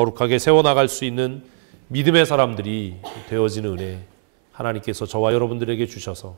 거룩하게 세워나갈 수 있는 믿음의 사람들이 되어지는 은혜 하나님께서 저와 여러분들에게 주셔서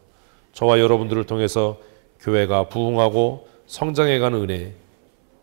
저와 여러분들을 통해서 교회가 부흥하고 성장해가는 은혜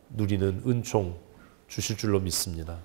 누리는 은총 주실 줄로 믿습니다.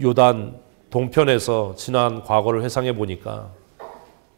요단 동편에서 지난 과거를 회상해 보니까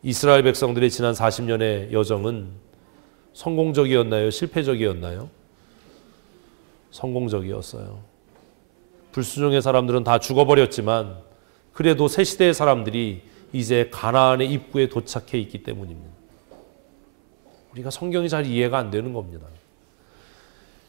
이스라엘 백성들의 지난 40년의 여정은 성공적이었나요? 실패적이었나요? 성공적이었어요. 불순종의 사람들은 다 죽어버렸지만 그래도 새 시대의 사람들이 이제 가나안의 입구에 도착해 있기 때문입니다. 우리가 성경이 잘 이해가 안 되는 겁니다.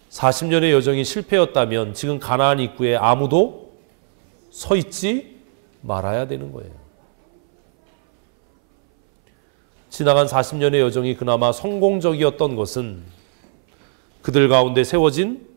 40년의 여정이 실패였다면 지금 가나안 입구에 아무도 서 있지 말아야 되는 거예요. 지나간 40년의 여정이 그나마 성공적이었던 것은 그들 가운데 세워진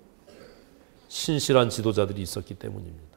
신실한 지도자들이 있었기 때문입니다.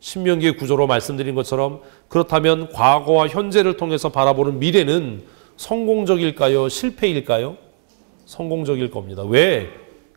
신명기의 구조로 말씀드린 것처럼 그렇다면 과거와 현재를 통해서 바라보는 미래는 성공적일까요? 실패일까요? 성공적일 겁니다. 왜?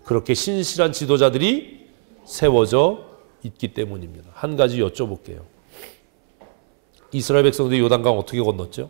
그렇게 신실한 지도자들이 세워져 있기 때문입니다. 한 가지 여쭤볼게요. 이스라엘 백성들이 요단강 어떻게 건넜죠?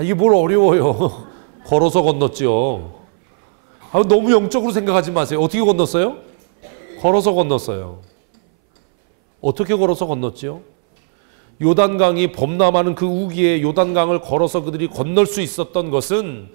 이게 뭘 어려워요. 걸어서 건넜죠. 너무 영적으로 생각하지 마세요. 어떻게 건넜어요? 걸어서 건넜어요. 어떻게 걸어서 건넜지요? 요단강이 범람하는 그 우기에 요단강을 걸어서 그들이 건널 수 있었던 것은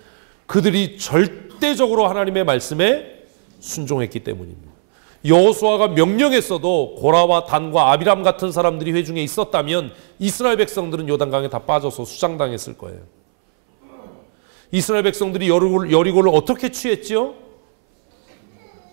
그들이 절대적으로 하나님의 말씀에 순종했기 때문입니다. 여호수아가 명령했어도 고라와 단과 아비람 같은 사람들이 회중에 있었다면 이스라엘 백성들은 요단강에 다 빠져서 수장당했을 거예요. 이스라엘 백성들이 여리고를 어떻게 취했지요?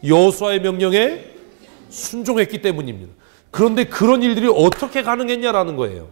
여호수아의 명령에 순종했기 때문입니다. 그런데 그런 일들이 어떻게 가능했냐라는 거예요.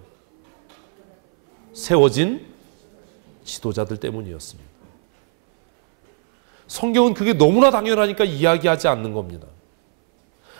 세워진 지도자들 때문이었습니다. 성경은 그게 너무나 당연하니까 이야기하지 않는 겁니다.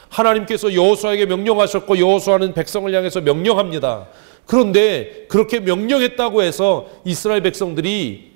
하나님께서 여호수아에게 명령하셨고 여호수아는 백성을 향해서 명령합니다. 그런데 그렇게 명령했다고 해서 이스라엘 백성들이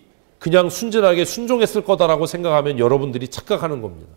그냥 순진하게 순종했을 거다라고 생각하면 여러분들이 착각하는 겁니다.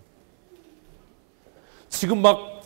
지금 막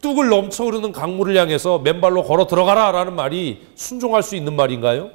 뚝을 넘쳐 흐르는 강물을 향해서 맨발로 걸어 들어가라 라는 말이 순종할 수 있는 말인가요?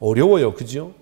어려워요. 그죠?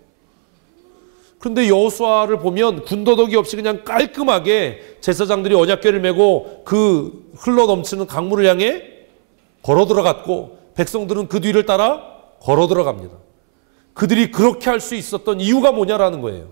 그런데 여호수아를 보면 군더더기 없이 그냥 깔끔하게 제사장들이 언약궤를 메고 그 흘러 넘치는 강물을 향해 걸어 들어갔고 백성들은 그 뒤를 따라 걸어 들어갑니다. 그들이 그렇게 할 수 있었던 이유가 뭐냐라는 거예요.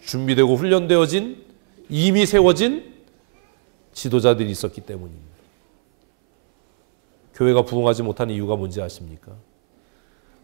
준비되고 훈련되어진 이미 세워진 지도자들이 있었기 때문입니다. 교회가 부흥하지 못하는 이유가 뭔지 아십니까?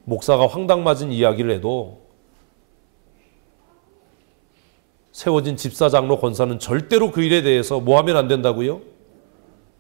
목사가 황당맞은 이야기를 해도 세워진 집사장로 권사는 절대로 그 일에 대해서 뭐 하면 안 된다고요?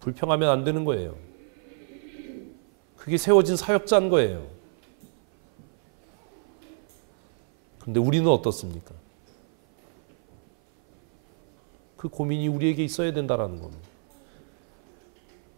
불평하면 안 되는 거예요. 그게 세워진 사역자인 거예요. 그런데 우리는 어떻습니까? 그 고민이 우리에게 있어야 된다는 겁니다.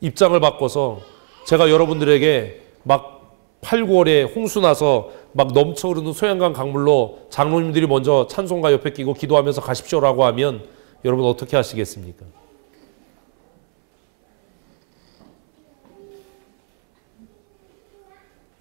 입장을 바꿔서 제가 여러분들에게 막 8, 9월에 홍수 나서 막 넘쳐 흐르는 소양강 강물로 장로님들이 먼저 찬송가 옆에 끼고 기도하면서 가십시오라고 하면 여러분 어떻게 하시겠습니까?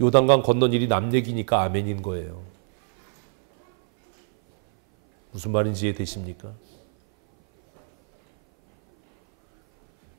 요단강 건넌 일이 남 얘기니까 아멘인 거예요. 무슨 말인지 이해되십니까?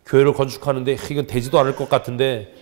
교회를 건축하는데 이건 되지도 않을 것 같은데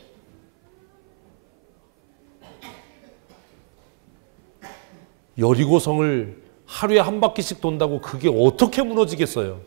여리고성을 하루에 한 바퀴씩 돈다고 그게 어떻게 무너지겠어요?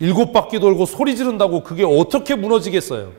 7바퀴 돌고 소리 지른다고 그게 어떻게 무너지겠어요?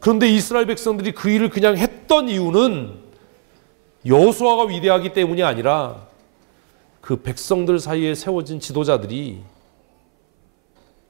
그런데 이스라엘 백성들이 그 일을 그냥 했던 이유는 여호수아가 위대하기 때문이 아니라 그 백성들 사이에 세워진 지도자들이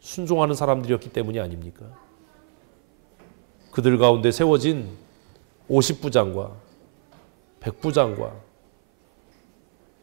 순종하는 사람들이었기 때문이 아닙니까? 그들 가운데 세워진 50부장과 100부장과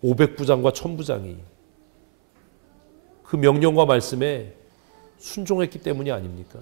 500부장과 1000부장이 그 명령과 말씀에 순종했기 때문이 아닙니까?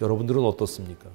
여러분들은 어떻습니까?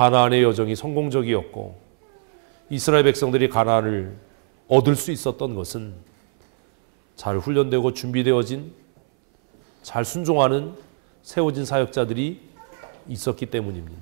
가나안의 여정이 성공적이었고 이스라엘 백성들이 가나안을 얻을 수 있었던 것은 잘 훈련되고 준비되어진 잘 순종하는 세워진 사역자들이 있었기 때문입니다.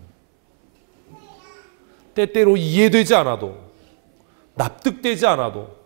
때때로 이해되지 않아도 납득되지 않아도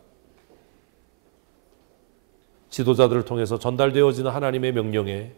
지도자들을 통해서 전달되어지는 하나님의 명령에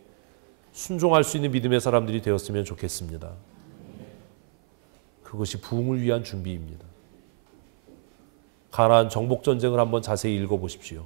순종할 수 있는 믿음의 사람들이 되었으면 좋겠습니다. 그것이 부흥을 위한 준비입니다. 가나안 정복 전쟁을 한번 자세히 읽어보십시오.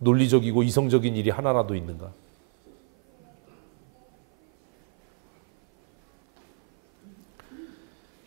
논리적이고 이성적인 일이 하나라도 있는가?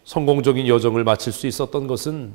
성공적인 여정을 마칠 수 있었던 것은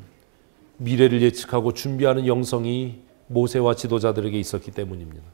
미래를 예측하고 준비하는 영성이 모세와 지도자들에게 있었기 때문입니다.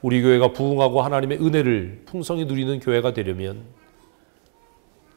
우리 교회가 부흥하고 하나님의 은혜를 풍성히 누리는 교회가 되려면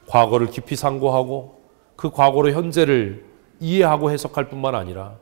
과거를 깊이 상고하고 그 과거로 현재를 이해하고 해석할 뿐만 아니라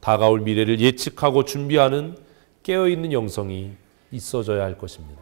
다가올 미래를 예측하고 준비하는 깨어있는 영성이 있어져야 할 것입니다.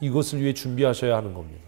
이것을 위해 준비하셔야 하는 겁니다.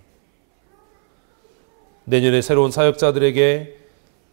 내년에 새로운 사역자들에게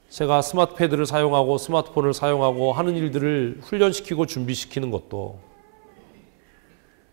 제가 스마트패드를 사용하고 스마트폰을 사용하고 하는 일들을 훈련시키고 준비시키는 것도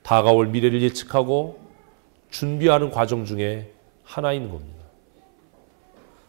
다가올 미래를 예측하고 준비하는 과정 중에 하나인 겁니다.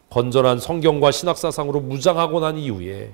건전한 성경과 신학사상으로 무장하고 난 이후에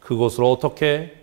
그것으로 어떻게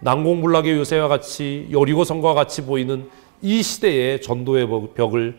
난공불락의 요새와 같이 여리고성과 같이 보이는 이 시대의 전도의 벽을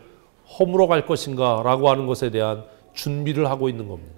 허물어 갈 것인가 라고 하는 것에 대한 준비를 하고 있는 겁니다.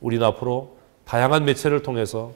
우리는 앞으로 다양한 매체를 통해서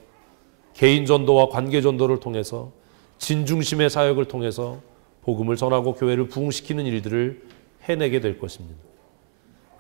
개인 전도와 관계 전도를 통해서 진중심의 사역을 통해서 복음을 전하고 교회를 부흥시키는 일들을 해내게 될 것입니다.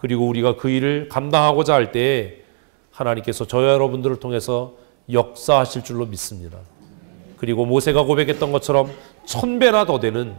그리고 우리가 그 일을 감당하고자 할 때에 하나님께서 저와 여러분들을 통해서 역사하실 줄로 믿습니다. 그리고 모세가 고백했던 것처럼 1000배나 더 되는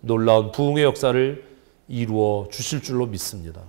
놀라운 부흥의 역사를 이루어 주실 줄로 믿습니다.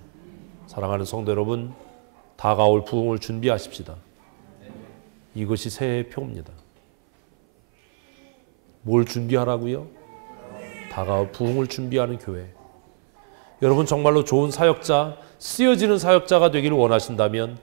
사랑하는 성도 여러분, 다가올 부흥을 준비하십시다. 이것이 새해의 표입니다. 뭘 준비하라고요? 다가올 부흥을 준비하는 교회. 여러분 정말로 좋은 사역자, 쓰여지는 사역자가 되기를 원하신다면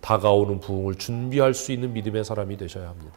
다가오는 부흥을 준비할 수 있는 믿음의 사람이 되셔야 합니다.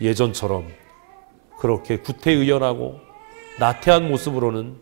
예전처럼 그렇게 구태의연하고 나태한 모습으로는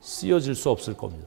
쓰여질 수 없을 겁니다.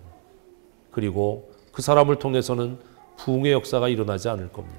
그리고 그 사람을 통해서는 부흥의 역사가 일어나지 않을 겁니다.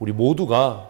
우리 모두가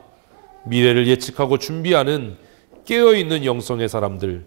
미래를 예측하고 준비하는 깨어있는 영성의 사람들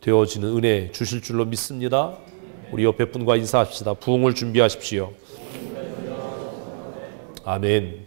되어지는 은혜 주실 줄로 믿습니다. 우리 옆에 분과 인사합시다. 부흥을 준비하십시오. 아멘.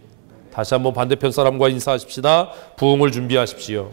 다시 한번 반대편 사람과 인사하십시다. 부흥을 준비하십시오.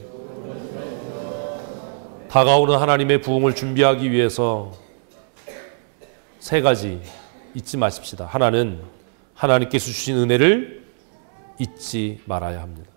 다가오는 하나님의 부흥을 준비하기 위해서 세 가지 잊지 마십시다. 하나는 하나님께서 주신 은혜를 잊지 말아야 합니다.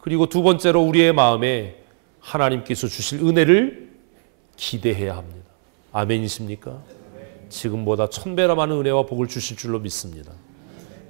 그리고 두 번째로 우리의 마음에 하나님께서 주실 은혜를 기대해야 합니다. 아멘이십니까? 지금보다 1000배나 많은 은혜와 복을 주실 줄로 믿습니다.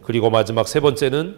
그리고 마지막 세 번째는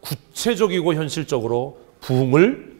구체적이고 현실적으로 부흥을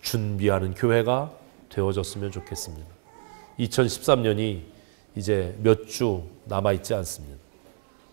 준비하는 교회가 되어졌으면 좋겠습니다. 2013년이 이제 몇 주 남아있지 않습니다.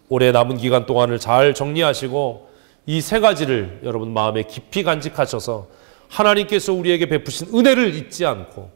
올해 남은 기간 동안을 잘 정리하시고 이 세 가지를 여러분 마음에 깊이 간직하셔서 하나님께서 우리에게 베푸신 은혜를 잊지 않고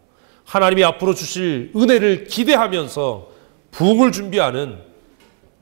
하나님이 앞으로 주실 은혜를 기대하면서 부흥을 준비하는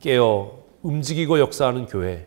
깨어 움직이고 역사하는 교회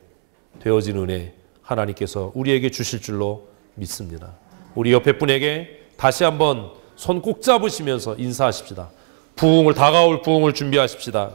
되어진 은혜 하나님께서 우리에게 주실 줄로 믿습니다. 우리 옆에 분에게 다시 한번 손 꼭 잡으시면서 인사하십시다. 다가올 부흥을 준비하십시다.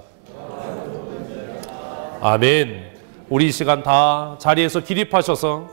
아멘. 우리 이 시간 다 자리에서 기립하셔서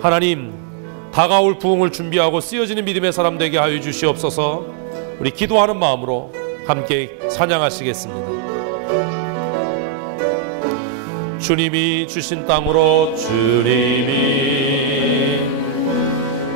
하나님 다가올 부흥을 준비하고 쓰여지는 믿음의 사람 되게 하여 주시옵소서. 우리 기도하는 마음으로 함께 찬양하시겠습니다. 주님이 주신 땅으로 주님이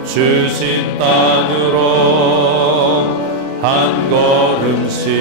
주신 땅으로 한 걸음씩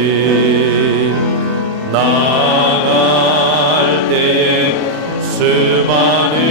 나아갈 때에 수많은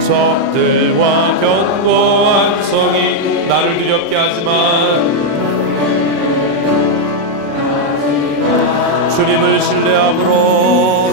적들과 견고한 성이 나를 두렵게 하지만 주님을 신뢰함으로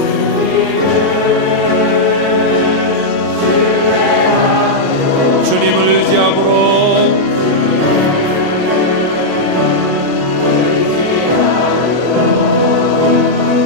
주님을 의지함으로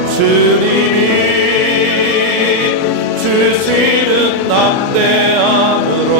주님이 주시는 담대함으로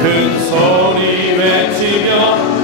큰 소리 외치며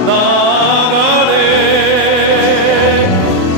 나아가네.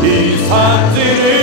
이 산지를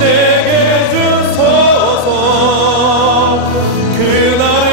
내게 주소서. 그날에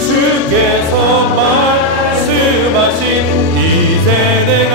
주께서 말씀하신 이 세대가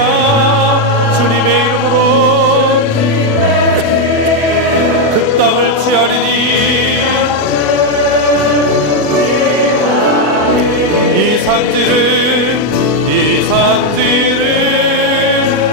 이 산지를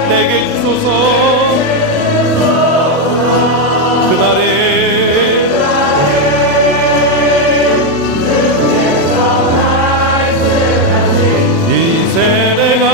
내게 주소서. 그날에 이 세대가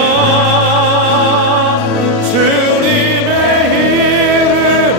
주님의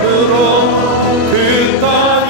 이름으로 그 땅을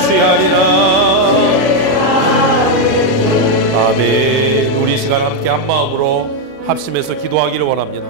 취하리라. 아멘. 우리 시간 함께 한 마음으로 합심해서 기도하기를 원합니다.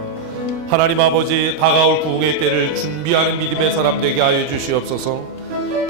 하나님 아버지, 다가올 부흥의 때를 준비하는 믿음의 사람 되게 하여 주시옵소서.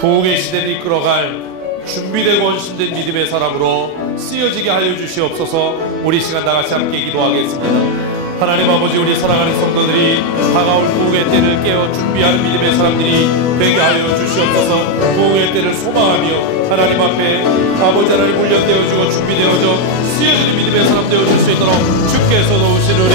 부흥의 시대를 이끌어갈 준비되고 원심된 믿음의 사람으로 쓰여지게 하여 주시옵소서. 우리 시간 다같이 함께 기도하겠습니다. 하나님 아버지, 우리 사랑하는 성도들이 다가올 부흥의 때를 깨어 준비하는 믿음의 사람들이 되게 하여 주시옵소서. 부흥의 때를 소망하며 하나님 앞에 아버지 하나님 훈련되어지고 준비되어져 쓰여지는 믿음의 사람 되어줄 수 있도록 주께서 도우신 은혜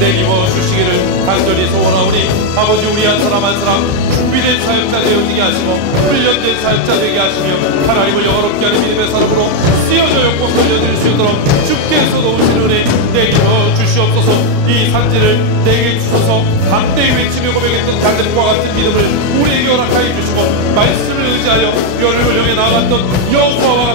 내리워 주시기를 간절히 소원하오니 아버지, 우리 한 사람 한 사람 준비된 사역자 되어지게 하시고 훈련된 사역자 되게 하시며 하나님을 영원롭게 하는 믿음의 사람으로 쓰여져 영광 돌려드릴 수 있도록 주께서 도우신 은혜 내리워 주시옵소서. 이 산지를 내게 주소서. 담대히 외치며 고백했던 다들과 같은 믿음을 우리에게 허락하여 주시고 말씀을 의지하여 열을 향해 나아갔던 여호수아와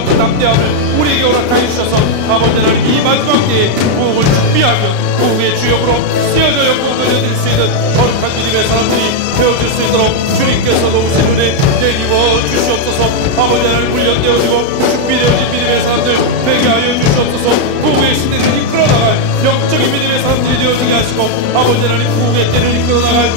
같은 담대함을 우리에게 허락하여 주셔서 아버지 하나님, 이 마지막 때에 부흥을 준비하며 부흥의 주역으로 쓰여져 영광을 돌려드릴 수 있는 거룩한 믿음의 사람들이 되어줄 수 있도록 주님께서 도우신 은혜 내리워 주시옵소서. 아버지 하나님, 훈련되어지고 준비되어진 믿음의 사람들 되게 하여 주시옵소서. 부흥의 시대를 이끌어나갈 영적인 믿음의 사람들이 되어지게 하시고 아버지 하나님, 부흥의 때를 이끌어나갈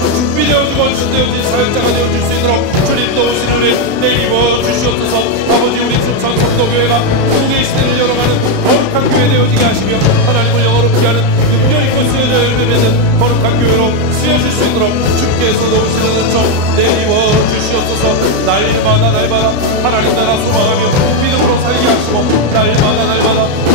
준비되어지고 원천되어진 사역자가 되어줄 수 있도록 주님 도우신 은혜 내리워 주시옵소서. 아버지, 우리 순창성도교회가 부흥의 시대를 열어가는 거룩한 교회 되어지게 하시며 하나님을 영어롭게 하는 능력있고 쓰여져 열매 맺는 거룩한 교회로 쓰여질 수 있도록 주께서 도우시는 은총 내리워 주시옵소서. 날마다 하나님 나라 소망하며 믿음으로 살게 하시고 날마다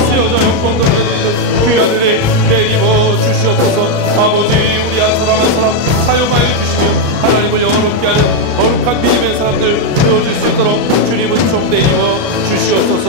쓰여져 영광 돌려드리는 귀한 은혜 내리워 주시옵소서. 아버지, 우리 한 사람 한 사람 사용하여 주시며 하나님을 영어롭게 하는 거룩한 믿음의 사람들 되어질 수 있도록 주님은 총 내리워 주시옵소서.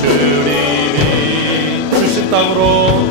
주님이 주신 땅으로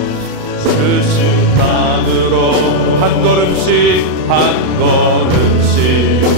한 걸음씩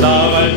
나아갈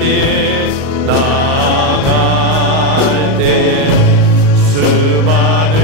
때에 수많은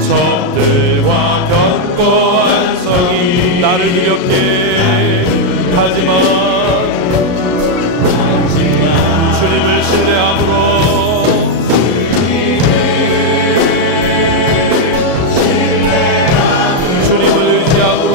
적들과 견고한 성이 나를 두렵게 하지만 주님을 신뢰함으로 주님을 의지함으로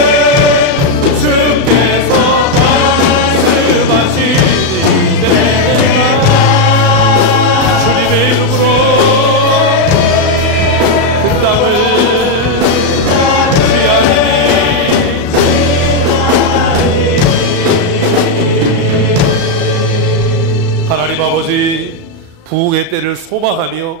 아버지, 부흥의 때를 소망하며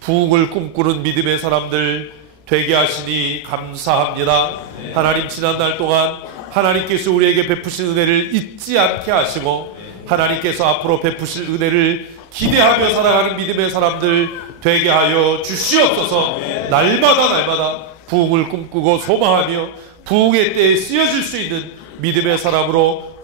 부흥을 꿈꾸는 믿음의 사람들 되게 하시니 감사합니다. 하나님, 지난날 동안 하나님께서 우리에게 베푸신 은혜를 잊지 않게 하시고 하나님께서 앞으로 베푸실 은혜를 기대하며 살아가는 믿음의 사람들 되게 하여 주시옵소서. 날마다 부흥을 꿈꾸고 소망하며 부흥의 때에 쓰여질 수 있는 믿음의 사람으로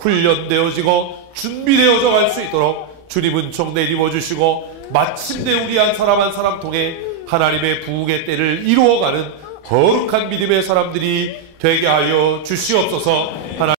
훈련되어지고 준비되어져 갈 수 있도록 주님은 종 내리워 주시고 마침내 우리 한 사람 통해 하나님의 부흥의 때를 이루어가는 거룩한 믿음의 사람들이 되게 하여 주시옵소서. 하나님